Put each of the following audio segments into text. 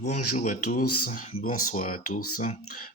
Bonjour à tous, bonsoir à tous,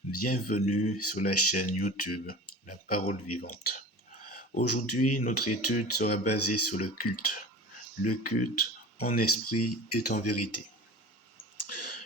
bienvenue sur la chaîne YouTube La Parole Vivante. Aujourd'hui, notre étude sera basée sur le culte en esprit et en vérité.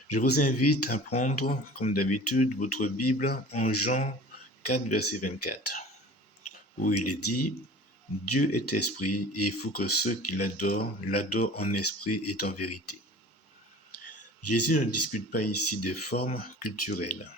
Je vous invite à prendre, comme d'habitude, votre Bible en Jean 4, verset 24, où il est dit « Dieu est esprit et il faut que ceux qui l'adorent en esprit et en vérité ». Jésus ne discute pas ici des formes culturelles.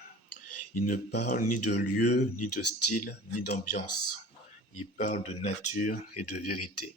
Il ne parle ni de lieu, ni de style, ni d'ambiance. Il parle de nature et de vérité.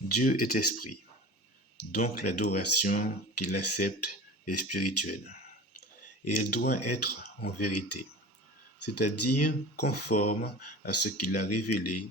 Dieu est esprit, donc l'adoration qu'il accepte est spirituelle. Et elle doit être en vérité, c'est-à-dire conforme à ce qu'il a révélé,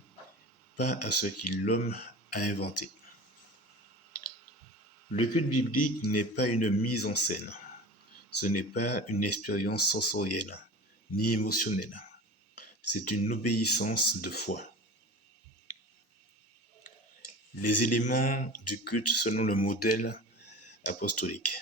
pas à ce que l'homme a inventé. Le culte biblique n'est pas une mise en scène. Ce n'est pas une expérience sensorielle, ni émotionnelle. C'est une obéissance de foi. Les éléments du culte selon le modèle apostolique.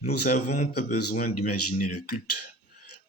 Nous n'avons pas besoin d'imaginer le culte.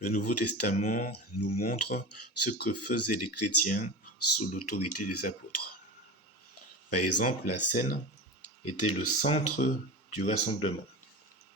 Le Nouveau Testament nous montre ce que faisaient les chrétiens sous l'autorité des apôtres. Par exemple, la scène était le centre du rassemblement.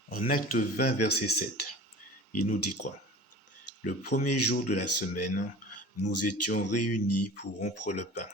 En Acte 20, verset 7, il nous dit quoi? Le premier jour de la semaine, nous étions réunis pour rompre le pain.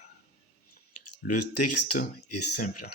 Le texte est simple,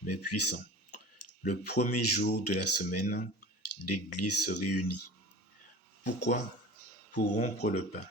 mais puissant. Le premier jour de la semaine, l'Église se réunit. Pourquoi? Pour rompre le pain.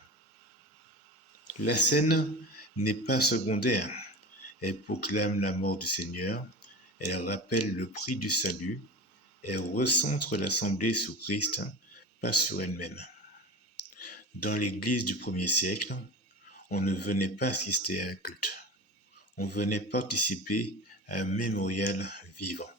La scène n'est pas secondaire. Elle proclame la mort du Seigneur, elle rappelle le prix du salut, elle recentre l'assemblée sur Christ, pas sur elle-même. Dans l'Église du premier siècle, on ne venait pas assister à un culte. On venait participer à un mémorial vivant.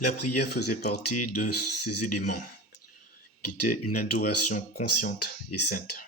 La prière faisait partie de ces éléments, qui étaient une adoration consciente et sainte.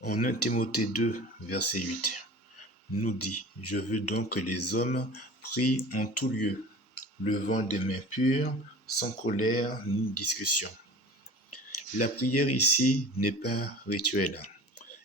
En 1 Timothée 2, verset 8, nous dit « Je veux donc que les hommes prient en tout lieu, levant des mains pures, sans colère ni discussion. » La prière ici n'est pas rituelle,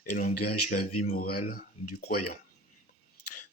elle engage la vie morale du croyant.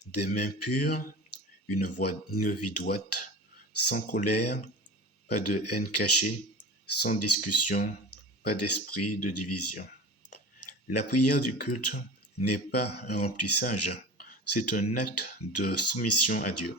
Des mains pures, une vie droite, sans colère, pas de haine cachée, sans discussion, pas d'esprit de division. La prière du culte n'est pas un remplissage, c'est un acte de soumission à Dieu.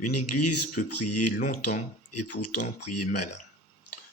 Une église peut prier longtemps et pourtant prier mal,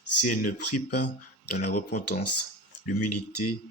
si elle ne prie pas dans la repentance, l'humilité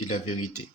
et la vérité.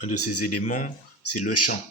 Un de ces éléments, c'est le chant.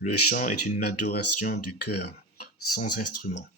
Le chant est une adoration du cœur, sans instrument.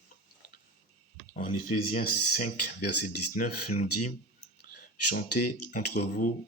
En Éphésiens 5, verset 19, il nous dit « Chantez entre vous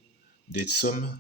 des psaumes,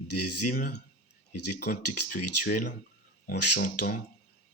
des hymnes et des cantiques spirituels en chantant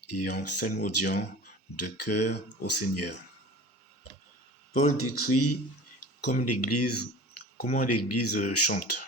et en psalmodiant de cœur au Seigneur. » Paul décrit comment l'Église chante,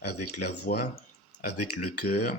avec la voix, avec le cœur,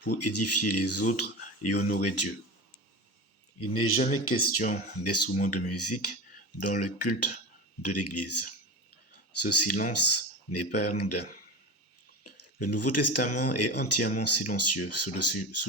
pour édifier les autres et honorer Dieu. Il n'est jamais question d'instruments de musique dans le culte de l'Église. Ce silence n'est pas anodin. Le Nouveau Testament est entièrement silencieux sous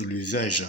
l'usage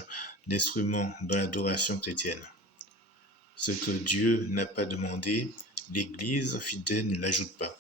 d'instruments dans l'adoration chrétienne. Ce que Dieu n'a pas demandé, l'Église fidèle ne l'ajoute pas.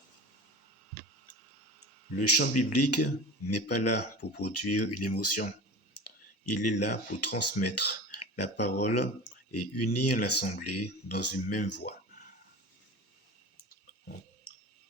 Le chant biblique n'est pas là pour produire une émotion. Il est là pour transmettre la parole et unir l'assemblée dans une même voix.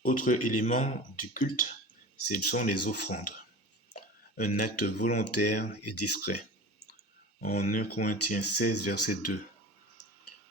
Autre élément du culte, ce sont les offrandes. Un acte volontaire et discret. En 1 Corinthiens 16, verset 2,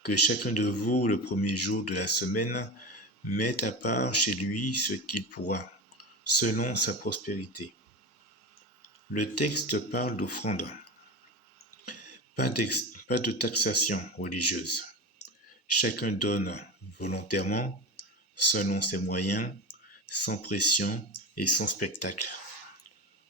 que chacun de vous, le premier jour de la semaine, mette à part chez lui ce qu'il pourra, selon sa prospérité. Le texte parle d'offrande, pas de taxation religieuse. Chacun donne volontairement, selon ses moyens, sans pression et sans spectacle.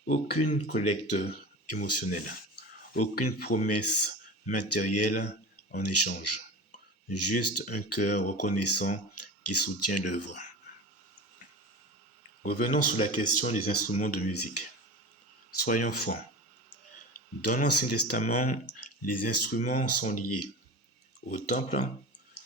Aucune collecte émotionnelle, aucune promesse matérielle en échange, juste un cœur reconnaissant qui soutient l'œuvre. Revenons sur la question des instruments de musique. Soyons francs. Dans l'Ancien Testament, les instruments sont liés au temple,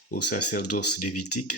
au sacerdoce lévitique,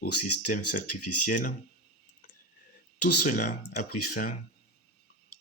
au système sacrificiel. Tout cela a pris fin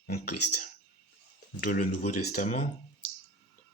en Christ. Dans le Nouveau Testament,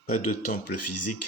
pas de temple physique,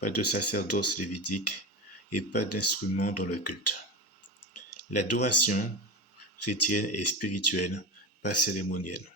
pas de sacerdoce lévitique et pas d'instruments dans le culte. L'adoration chrétienne est spirituelle, pas cérémonielle.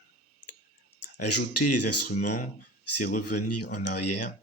Ajouter les instruments, c'est revenir en arrière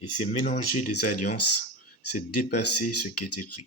et c'est mélanger les alliances, c'est dépasser ce qui est écrit.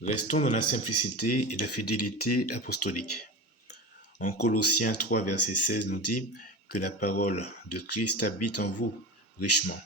Restons dans la simplicité et la fidélité apostolique. En Colossiens 3, verset 16 nous dit que la parole de Christ habite en vous richement,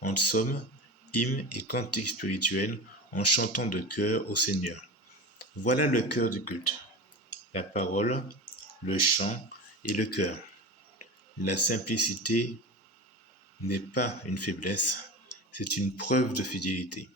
en psaumes, hymnes et cantiques spirituels, en chantant de cœur au Seigneur. Voilà le cœur du culte, la parole, le chant et le cœur. La simplicité n'est pas une faiblesse, c'est une preuve de fidélité.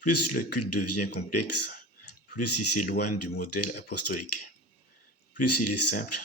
Plus le culte devient complexe, plus il s'éloigne du modèle apostolique. Plus il est simple,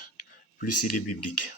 plus il est biblique.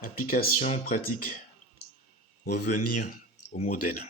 Application pratique. Revenir au modèle.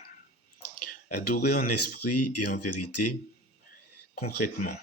Adorer en esprit et en vérité, concrètement,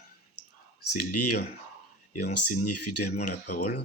c'est lire et enseigner fidèlement la parole,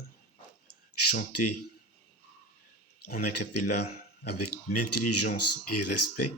chanter en a cappella avec l'intelligence et respect,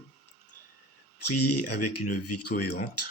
prier avec une vie cohérente,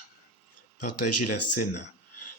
partager la scène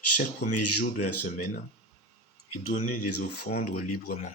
chaque premier jour de la semaine et donner des offrandes librement.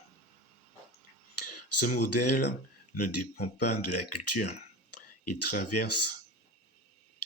Ce modèle ne dépend pas de la culture, il traverse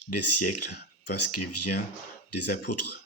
les siècles parce qu'il vient des apôtres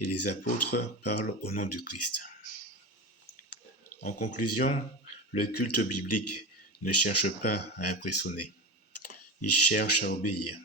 et les apôtres parlent au nom du Christ. En conclusion, le culte biblique ne cherche pas à impressionner, il cherche à obéir.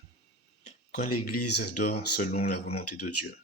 Quand l'Église adore selon la volonté de Dieu,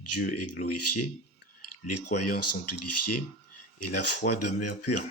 Dieu est glorifié, les croyants sont édifiés et la foi demeure pure.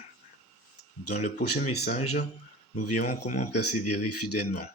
Dans le prochain message, nous verrons comment persévérer fidèlement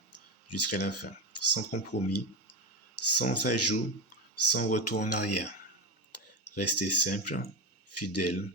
jusqu'à la fin, sans compromis, sans ajout, sans retour en arrière. Restez simple, fidèle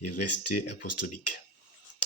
et restez apostolique.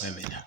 Amen.